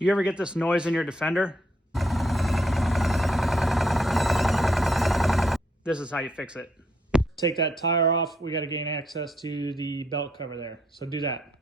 You ever get this noise in your Defender? This is how you fix it. Take that tire off. We got to gain access to the belt cover there. So do that.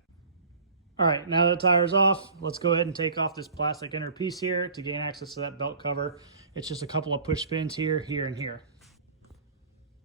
All right, now that the tire's off, let's go ahead and take off this plastic inner piece here to gain access to that belt cover. It's just a couple of push pins here, here, and here.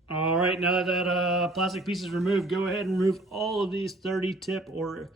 All right, now that that plastic piece is removed, go ahead and remove all of these 30 tip or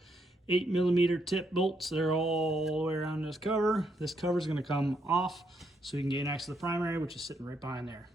8mm tip bolts. They're all the way around this cover. This cover is going to come off so you can gain access to the primary, which is sitting right behind there.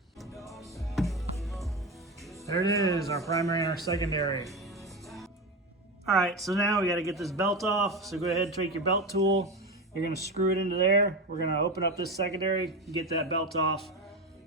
There it is, our primary and our secondary. All right, so now we got to get this belt off. So go ahead and take your belt tool. You're going to screw it into there. We're going to open up this secondary, get that belt off.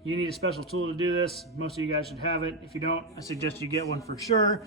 You need a special tool to do this. Most of you guys should have it. If you don't, I suggest you get one for sure.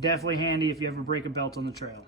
Definitely handy if you ever break a belt on the trail.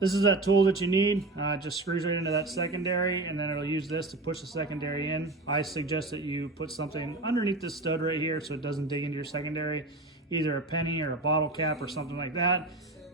This is that tool that you need. It just screws right into that secondary, and then it'll use this to push the secondary in. I suggest that you put something underneath this stud right here so it doesn't dig into your secondary, either a penny or a bottle cap or something like that.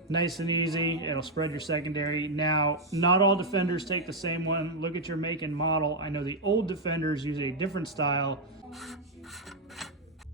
Nice and easy. It'll spread your secondary. Now, not all Defenders take the same one. Look at your make and model. I know the old Defenders use a different style.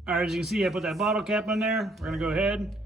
All right, as you can see, I put that bottle cap in there. We're gonna go ahead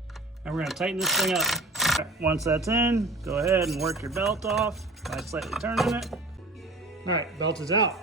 and we're gonna tighten this thing up. Once that's in, go ahead and work your belt off by slightly turning it. All right, belt is out.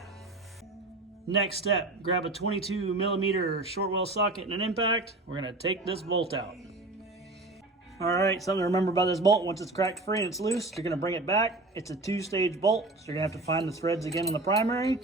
Next step, grab a 22mm shortwell socket and an impact. We're gonna take this bolt out. All right, something to remember about this bolt, once it's cracked free and it's loose, you're gonna bring it back. It's a 2-stage bolt, so you're gonna have to find the threads again on the primary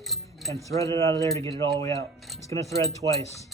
and thread it out of there to get it all the way out. It's gonna thread twice.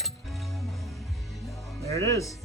There it is.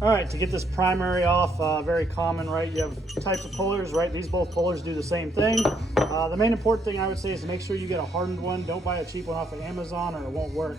All right, to get this primary off, very common, right? You have types of pullers, right? These both pullers do the same thing. The main important thing I would say is to make sure you get a hardened one. Don't buy a cheap one off of Amazon or it won't work.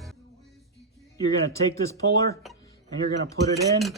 You're gonna take this puller and you're gonna put it in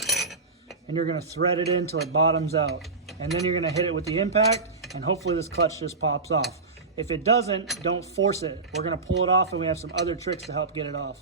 and you're gonna thread it in until it bottoms out. And then you're gonna hit it with the impact and hopefully this clutch just pops off. If it doesn't, don't force it. We're gonna pull it off and we have some other tricks to help get it off.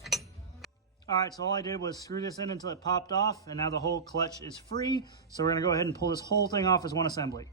All right, so all I did was screw this in until it popped off, and now the whole clutch is free. So we're gonna go ahead and pull this whole thing off as one assembly.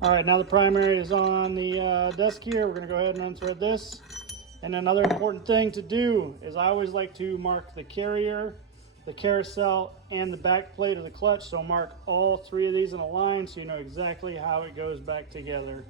All right, now the primary is on the desk here. We're gonna go ahead and unthread this. And another important thing to do is I always like to mark the carrier, the carousel, and the back plate of the clutch. So mark all 3 of these in a line so you know exactly how it goes back together.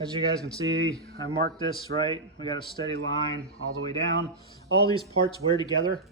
As you guys can see, I marked this right. We got a steady line all the way down. All these parts wear together,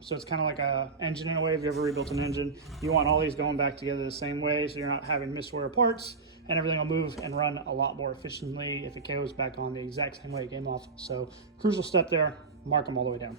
so it's kind of like a engine in a way. If you ever rebuilt an engine, you want all these going back together the same way so you're not having miswear parts, and everything will move and run a lot more efficiently if it goes back on the exact same way it came off. So crucial step there, mark them all the way down.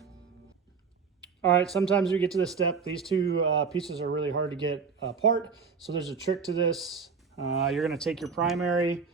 All right, sometimes we get to this step, these 2 pieces are really hard to get apart. So there's a trick to this. You're gonna take your primary,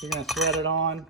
you're gonna thread it on.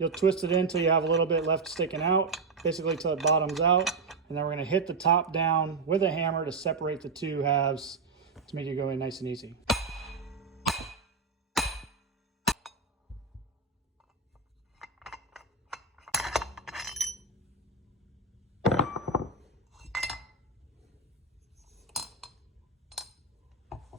You'll twist it in until you have a little bit left sticking out, basically till it bottoms out. And then we're gonna hit the top down with a hammer to separate the 2 halves to make it go in nice and easy.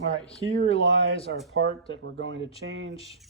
All right, here lies our part that we're going to change.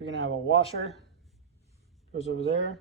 You're gonna have a washer, goes over there.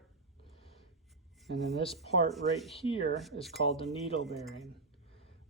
And then this part right here is called the needle bearing.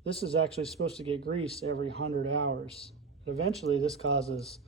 This is actually supposed to get greased every 100 hours. Eventually this causes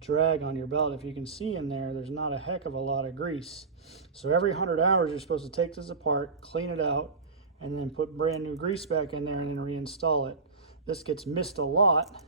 drag on your belt. If you can see in there, there's not a heck of a lot of grease. So every 100 hours, you're supposed to take this apart, clean it out, and then put brand new grease back in there and then reinstall it. This gets missed a lot.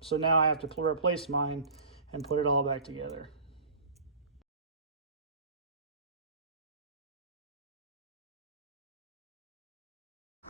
So now I have to replace mine and put it all back together.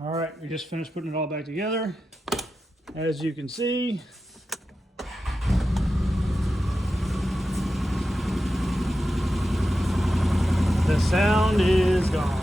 All right, we just finished putting it all back together. As you can see, the sound is gone.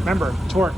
Remember, torque,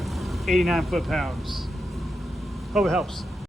89 foot-pounds. Hope it helps.